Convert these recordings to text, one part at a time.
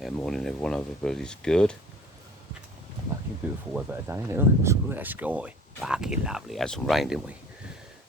Yeah, morning everyone, hope everybody's good. Fucking beautiful weather today, isn't it? Look at that sky. Fucking lovely. Had some rain, didn't we?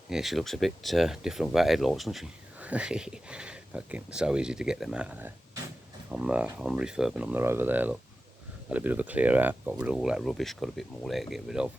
Yeah, she looks a bit different without headlights, doesn't she? Fucking so easy to get them out of there. I'm refurbing them, they're over there, look. Had a bit of a clear out, got rid of all that rubbish, got a bit more there to get rid of.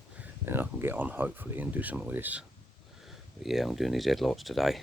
And then I can get on hopefully and do something with this. But yeah, I'm doing these headlights today.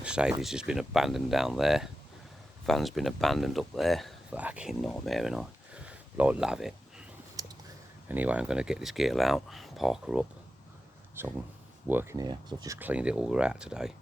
Mercedes has been abandoned down there. Van's been abandoned up there. Fucking nightmare, and I love it. Anyway, I'm going to get this girl out, park her up, so I'm working here, because I've just cleaned it all out today.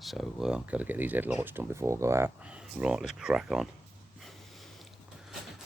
So I've got to get these headlights done before I go out. Right, let's crack on.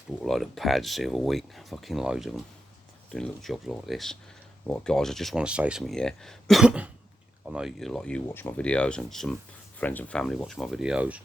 Bought a load of pads the other week, fucking loads of them, doing little jobs like this. Right guys, I just want to say something here. I know a lot of you watch my videos, and some friends and family watch my videos,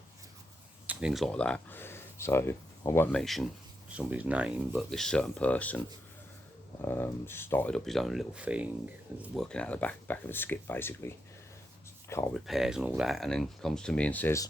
things like that. So I won't mention somebody's name, but this certain person started up his own little thing, working out the back of a skip basically, car repairs and all that, and then comes to me and says,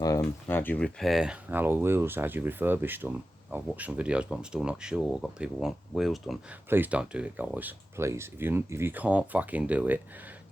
how do you repair alloy wheels, how do you refurbish them? I've watched some videos but I'm still not sure. I've got people want wheels done. Please don't do it, guys, please. If you can't fucking do it,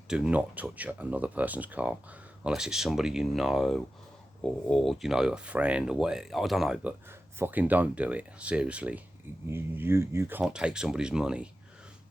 do not touch another person's car, unless it's somebody you know, or you know, a friend or what, I don't know, but fucking don't do it, seriously. You can't take somebody's money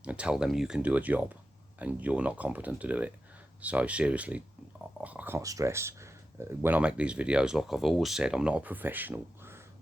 and tell them you can do a job and you're not competent to do it. So seriously, I can't stress, when I make these videos, like I've always said, I'm not a professional.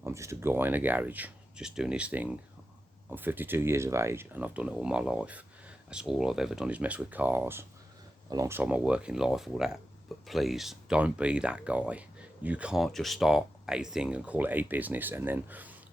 I'm just a guy in a garage, just doing this thing. I'm 52 years of age and I've done it all my life. That's all I've ever done is mess with cars, alongside my working life, all that. But please, don't be that guy. You can't just start a thing and call it a business and then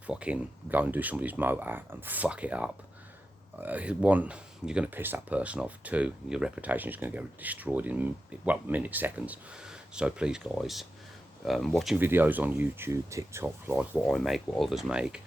fucking go and do somebody's motor and fuck it up. One, you're going to piss that person off. Two, your reputation is going to get destroyed in, well, minutes, seconds. So please guys, watching videos on YouTube, TikTok, like what I make, what others make,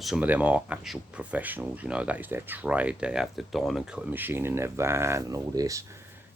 some of them are actual professionals, you know, that is their trade. They have the diamond cutting machine in their van and all this.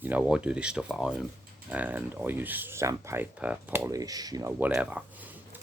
You know, I do this stuff at home and I use sandpaper, polish, you know, whatever,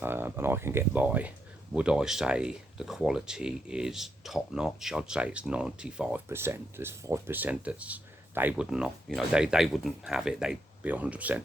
and I can get by. Would I say the quality is top notch? I'd say it's 95%. There's 5% that's they wouldn't not, you know, they wouldn't have it. They'd be 100%.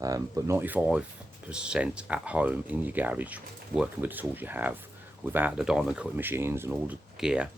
But 95% at home in your garage, working with the tools you have, without the diamond cutting machines and all the gear,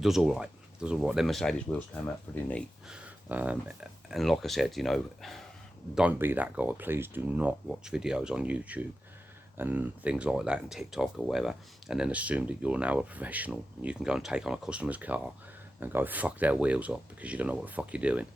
does all right. Does all right. Them Mercedes wheels came out pretty neat. And like I said, you know, don't be that guy. Please do not watch videos on YouTube and things like that and TikTok or whatever, and then assume that you're now a professional and you can go and take on a customer's car and go fuck their wheels up because you don't know what the fuck you're doing.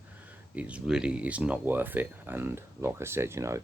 It's not worth it. And like I said, you know,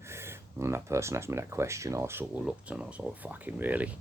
when that person asked me that question, I sort of looked and I was like, fucking really?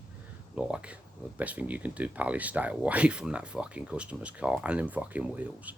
Like, the best thing you can do, pal, is stay away from that fucking customer's car and them fucking wheels.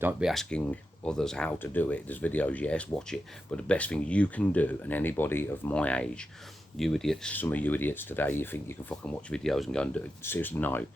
Don't be asking others how to do it. There's videos, yes, watch it, but the best thing you can do, and anybody of my age, you idiots, some of you idiots today, you think you can fucking watch videos and go and do it. Seriously, no.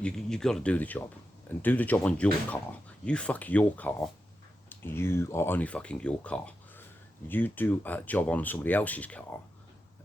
You got to do the job, and do the job on your car. You fuck your car, you are only fucking your car. You do a job on somebody else's car,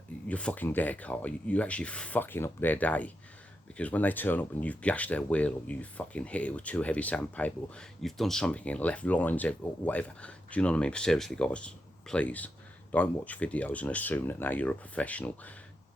you're fucking their car. You actually fucking up their day, because when they turn up and you've gashed their wheel, or you fucking hit it with too heavy sandpaper, or you've done something and left lines or whatever. Do you know what I mean? Seriously, guys, please don't watch videos and assume that now you're a professional.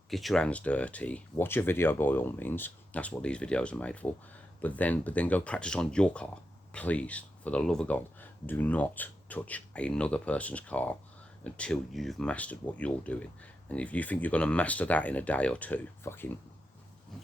Get your hands dirty. Watch a video by all means. That's what these videos are made for. But then go practice on your car. Please, for the love of God, do not touch another person's car until you've mastered what you're doing. And if you think you're going to master that in a day or two, fucking,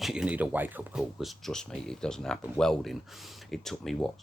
you need a wake-up call, because trust me, it doesn't happen. Welding, it took me, what,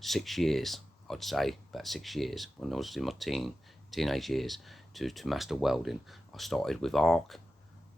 6 years, I'd say, about 6 years, when I was in my teenage years, to master welding. I started with arc,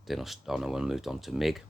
then I moved on to MIG.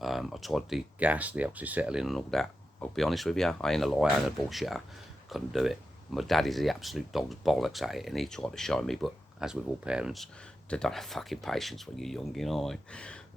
I tried the gas, the oxyacetylene and all that. I'll be honest with you, I ain't a liar, I ain't a bullshitter, couldn't do it. My dad is the absolute dog's bollocks at it, and he tried to show me, but as with all parents, they don't have fucking patience when you're young, you know.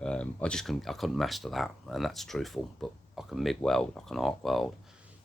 I couldn't master that, and that's truthful. But I can MIG weld, I can arc weld,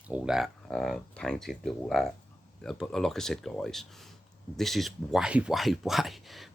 all that, painted, do all that. But like I said, guys, this is way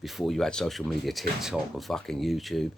before you had social media, TikTok and fucking YouTube.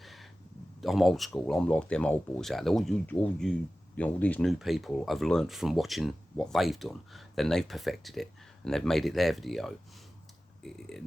I'm old school. I'm like them old boys out there. All these new people have learnt from watching what they've done. Then they've perfected it and they've made it their video.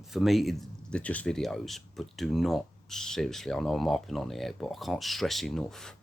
For me, they're just videos, but do not, seriously, I know I'm harping on here, but I can't stress enough.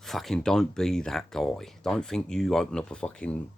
Fucking don't be that guy. Don't think you open up a fucking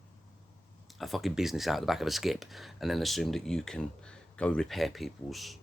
business out the back of a skip and then assume that you can go repair people's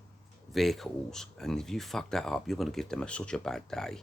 vehicles, and if you fuck that up, you're going to give them such a bad day,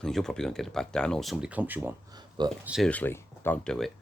and you're probably going to get a bad day, or somebody clumps you one. But seriously, don't do it.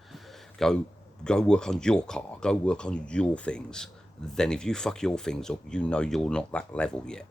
Go work on your car, go work on your things. Then if you fuck your things up, you know you're not that level yet.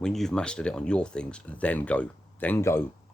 When you've mastered it on your things, then go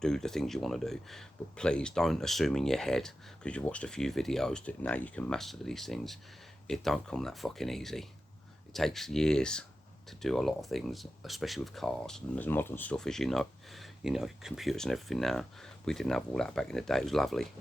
do the things you want to do. But please don't assume in your head, because you've watched a few videos, that now you can master these things. It don't come that fucking easy. It takes years to do a lot of things, especially with cars and there's modern stuff, as you know, computers and everything now. We didn't have all that back in the day. It was lovely.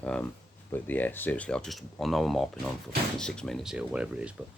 But yeah, seriously, I know I'm harping on for fucking 6 minutes here or whatever it is, but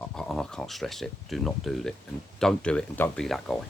I can't stress it. Do not do it, and don't do it, and don't be that guy.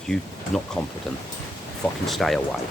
If you're not confident, fucking stay away.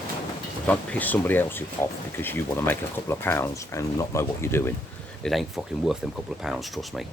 Don't piss somebody else off because you want to make a couple of pounds and not know what you're doing. It ain't fucking worth them couple of pounds, trust me.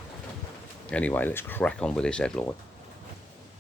Anyway, let's crack on with this headlight.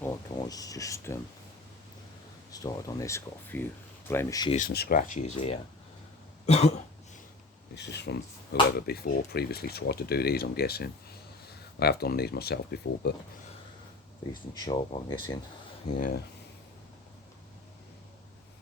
Right guys, just started on this, got a few blemishes and scratches here. This is from whoever previously tried to do these, I'm guessing. I have done these myself before, but these didn't show up, I'm guessing. Yeah.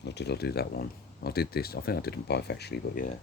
Or did I do that one? I did this, I think I did them both actually, but yeah.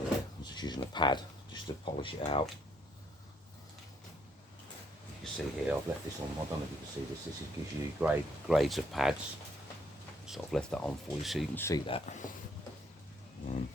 I was just using a pad just to polish it out. You can see here, I've left this on, I don't know if you can see this, this gives you grades of pads. So I've left that on for you so you can see that.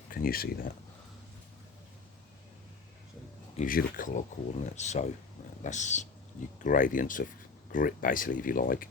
Can you see that? So it gives you the colour coordinates, so that's your gradients of grit basically, if you like.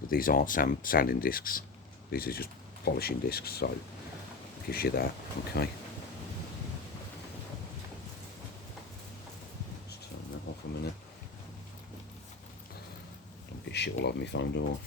But these aren't sanding discs, these are just polishing discs, so it gives you that, okay. Let's turn that off a minute. Don't get shit all over my phone door.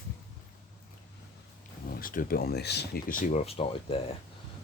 Let's do a bit on this. You can see where I've started there.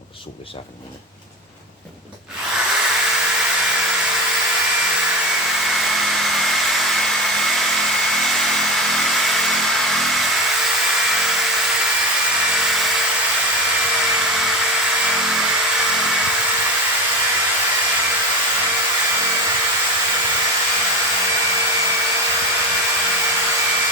I'll sort this out in a minute.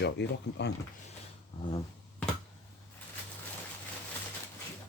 show you. If I can,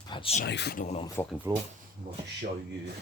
pad safe, no one on the fucking floor. I'll just show you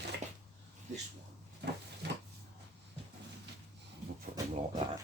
this one. We'll put them like that.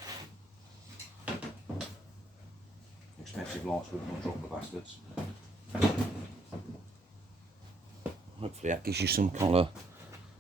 Expensive lights, we won't drop the bastards. Hopefully that gives you some kind of,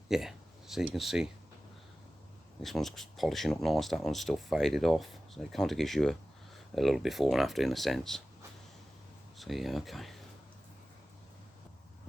yeah, so you can see this one's polishing up nice, that one's still faded off, so it kind of gives you a little before and after in a sense. So yeah, okay.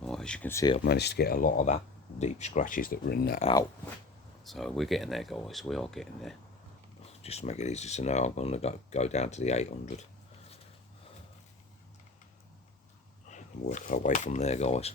Well, as you can see, I've managed to get a lot of that deep scratches that were in that out. So we're getting there, guys, we are getting there. Just to make it easy to know, I'm going to go down to the 800. And work our way from there, guys.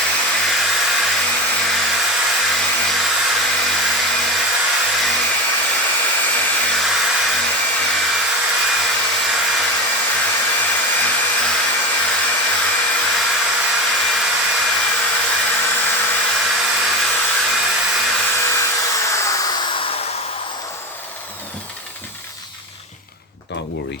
Don't worry,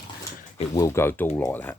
it will go dull like that,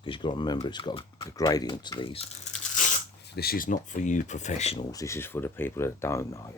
because you've got to remember it's got a gradient to these. This is not for you professionals, this is for the people that don't know.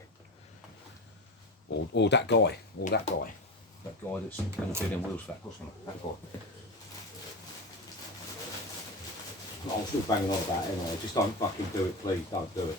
Or that guy, that guy that's kind of bidding wheels for that customer, that guy. I'm still banging on about it anyway, just don't fucking do it, please, don't do it.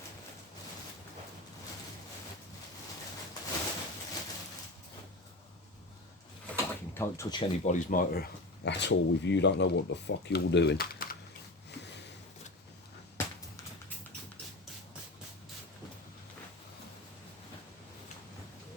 Don't touch anybody's motor at all if you don't know what the fuck you're doing.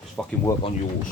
Just fucking work on yours.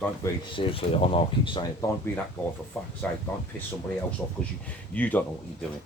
Don't be, seriously, I know I keep saying it, don't be that guy, for fuck's sake. Don't piss somebody else off because you don't know what you're doing.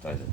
Stay there.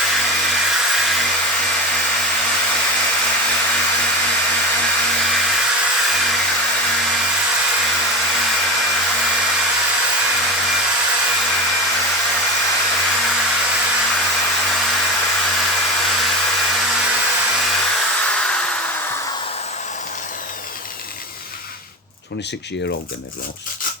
"26-year-old then they've lost."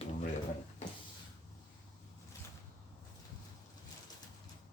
Unreal, isn't it?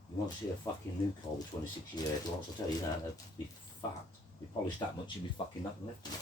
You want to see a fucking new car with 26-year headlights, I'll tell you that, they'd be fucked. Be polished that much, you'd be fucking nothing left of it.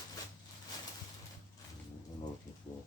What am I looking for?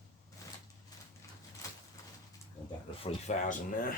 Going back to 3,000 now.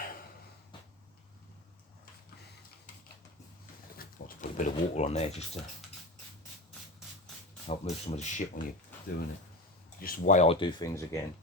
Got to put a bit of water on there just to help move some of the shit when you're doing it. Just the way I do things again.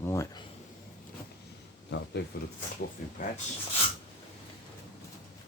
Right, that'll do for the buffing pads.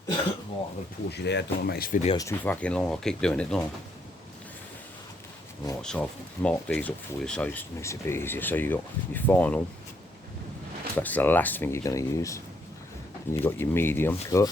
Right, I'm going to pause you there, don't want to make this videos too fucking long, I'll keep doing it, don't I? Right, so I've marked these up for you so it makes it a bit easier. So you've got your final, that's the last thing you're going to use. And you've got your medium cut,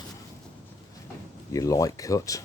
your light cut,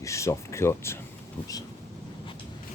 your soft cut. Oops.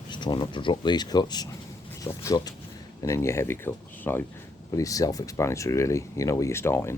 Just try not to drop these cuts. Soft cut, and then your heavy cut. So pretty self-explanatory really, you know where you're starting.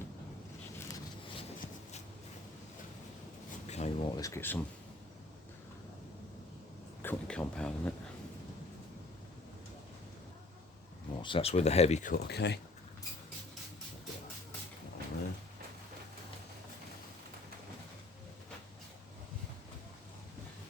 Okay, right, let's get some cutting compound in it. Right, so that's with the heavy cut, okay?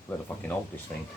Better fucking hold this thing.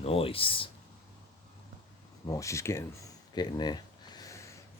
Nice. Right, she's getting there.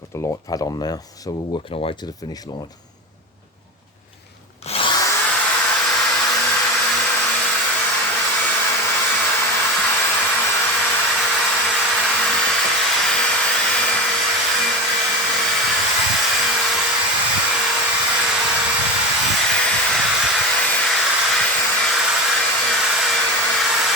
Got the light pad on now, so we're working our way to the finish line.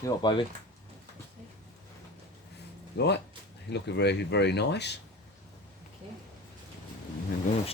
You all right, baby? You all right? You're looking very, very nice. Thank I'm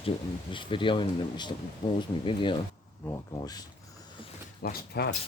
just videoing, let me stop the pause my video. Right guys, last pad.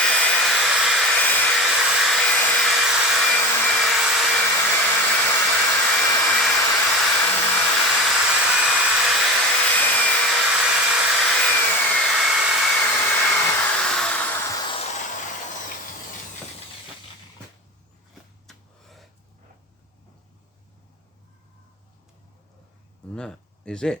And that is it.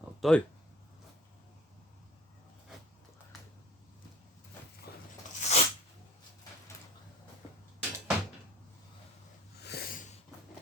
That'll do.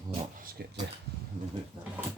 Right, let's get to move that.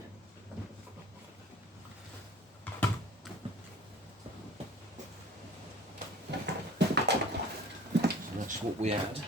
So that's what we had.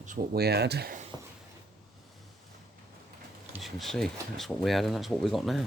That's what we had. As you can see, that's what we had and that's what we got now.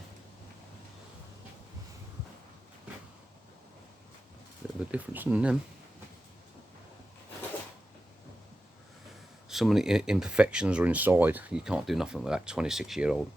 Bit of a difference in them. Some of the imperfections are inside. You can't do nothing with that 26-year-old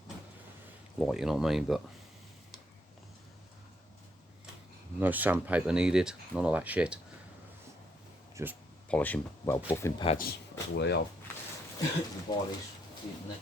light, you know what I mean? But no sandpaper needed, none of that shit. Just polishing, well, buffing pads. That's all they are. You buy these on the internet.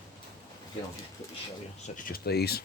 Again, I'll just quickly show you. So it's just these.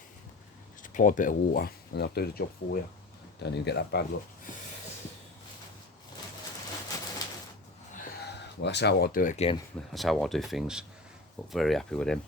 Just apply a bit of water and they'll do the job for you. Don't even get that bad look. Well, that's how I do it again. That's how I do things. But very happy with them.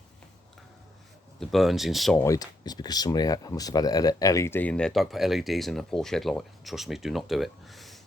The burns inside is because somebody must have had an LED in there. Don't put LEDs in a Porsche headlight. Trust me, do not do it.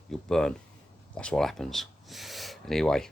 You'll burn. That's what happens. Anyway,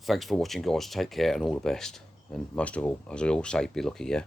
thanks for watching, guys. Take care and all the best. And most of all, as I always say, be lucky, yeah?